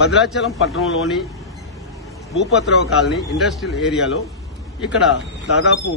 భద్రాచలం పట్టణంలోని భూపత్రవ colony industrial ఏరియాలో ఇక్కడ దాదాపు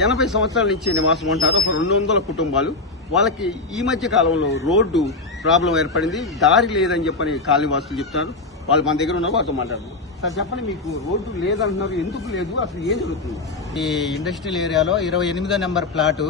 80 సంవత్సరాల నుంచి నివాసం ఉంటున్నారు. ఒక 200 కుటుంబాలు. వాళ్ళకి ఈ మధ్య కాలంలో రోడ్డు ప్రాబ్లం ఏర్పడింది, దారి లేదని చెప్పని కాలనీ వాసులు చెప్తున్నారు. వాళ్ళు మన దగ్గర ఉన్నారు, వాళ్ళతో మాట్లాడుతున్నారు. సార్ చెప్పండి, మీకు రోడ్డు లేదంటున్నారు, ఎందుకు లేదు, అసలు ఏం జరుగుతుంది? ఈ ఇండస్ట్రియల్ ఏరియాలో 28వ నెంబర్ ప్లాటు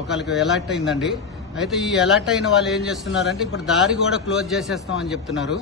ఒకరికి అలాట్ అయిందండి. అయితే ఈ అలాట్ అయిన వాళ్ళు ఏం చేస్తున్నారంటే ఇప్పుడు దారి కూడా క్లోజ్ చేసేస్తామని చెప్తున్నారు.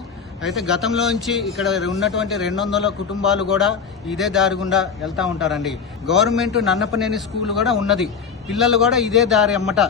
అయితే గతంలోంచి ఇక్కడ ఉన్నటువంటి 200 కుటుంబాలు కూడా ఇదే దారి గుండా వెళ్తా ఉంటారండి. గవర్నమెంట్ నన్నపనేని స్కూల్ కూడా ఉన్నది. పిల్లలు కూడా ఇదే దారి అమ్మట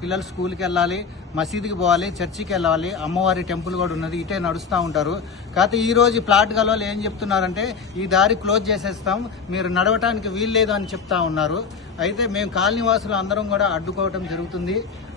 పిల్లలు స్కూల్కి వెళ్ళాలి, మసీదుకి పోవాలి, చర్చికి వెళ్ళాలి, అమ్మవారి టెంపుల్ కూడా ఉన్నది, ఇటే నడుస్తూ ఉంటారు. కాకపోతే ఈ రోజు ప్లాట్ గల ఏం చెప్తున్నారంటే ఈ దారి క్లోజ్ చేసేస్తాం, మీరు నడవటానికి వీల్లేదు అని చెప్తా ఉన్నారు. అయితే మేము కాలనీ వాసులు అందరం కూడా అడ్డుకోవడం జరుగుతుంది.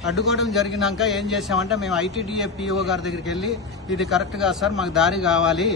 అడ్డుకోవడం జరిగినాక ఏం చేసామంటే మేము ఐటీడీఏ పీఓ గారి దగ్గరికి వెళ్ళి ఇది కరెక్ట్గా సార్ మాకు దారి కావాలి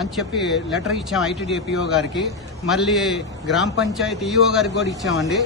అని చెప్పి లెటర్ ఇచ్చాం ఐటీడీఏ పీఓ గారికి. మళ్ళీ గ్రామ పంచాయతీ ఈఓ గారికి కూడా ఇచ్చామండి.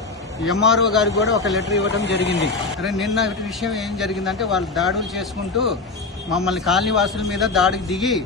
ఎంఆర్ఓ గారికి కూడా ఒక లెటర్ ఇవ్వడం జరిగింది. నిన్న విషయం ఏం జరిగిందంటే వాళ్ళు దాడులు చేసుకుంటూ మమ్మల్ని కాలనీ వాసుల మీద దాడికి దిగి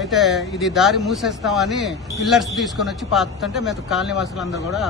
అయితే ఇది దారి మూసేస్తామని పిల్లర్స్ తీసుకొని వచ్చి పాతుంటే మేము కాలనీ వాసులందరూ కూడా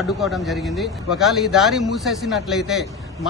అడ్డుకోవడం జరిగింది. ఒకవేళ ఈ దారి మూసేసినట్లయితే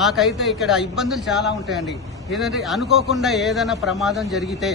మాకైతే ఇక్కడ ఇబ్బందులు చాలా ఉంటాయండి. ఏదంటే అనుకోకుండా ఏదైనా ప్రమాదం జరిగితే,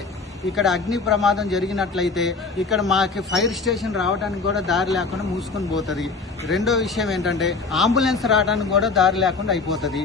ఇక్కడ అగ్ని ప్రమాదం జరిగినట్లయితే ఇక్కడ మాకు ఫైర్ స్టేషన్ రావడానికి కూడా దారి లేకుండా మూసుకొని పోతుంది. రెండో విషయం ఏంటంటే అంబులెన్స్ రావడానికి కూడా దారి లేకుండా అయిపోతుంది.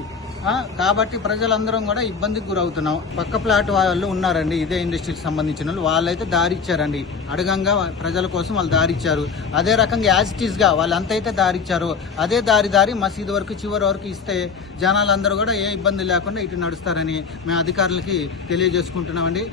కాబట్టి ప్రజలందరం కూడా ఇబ్బందికి గురవుతున్నాం. పక్క ప్లాట్ వాళ్ళు ఉన్నారండి, ఇదే ఇండస్ట్రీకి సంబంధించిన వాళ్ళైతే దారి ఇచ్చారండి. అడగంగా ప్రజల కోసం వాళ్ళు దారి ఇచ్చారు. అదే రకంగా యాజ్ ఇట్ ఈస్ గా వాళ్ళు ఎంతైతే దారి ఇచ్చారో అదే దారి మసీదు వరకు చివరి వరకు ఇస్తే జనాలందరూ కూడా ఏ ఇబ్బంది లేకుండా ఇటు నడుస్తారని మేము అధికారులకి తెలియజేసుకుంటున్నామండి.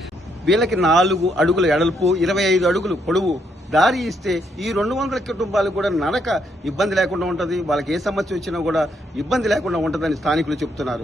వీళ్ళకి 4 అడుగుల ఎడల్పు, 25 అడుగులు పొడవు దారి ఇస్తే ఈ 200 కుటుంబాలు కూడా నడక ఇబ్బంది లేకుండా ఉంటుంది. వాళ్ళకి ఏ సమస్య వచ్చినా కూడా ఇబ్బంది లేకుండా ఉంటుందని స్థానికులు చెబుతున్నారు.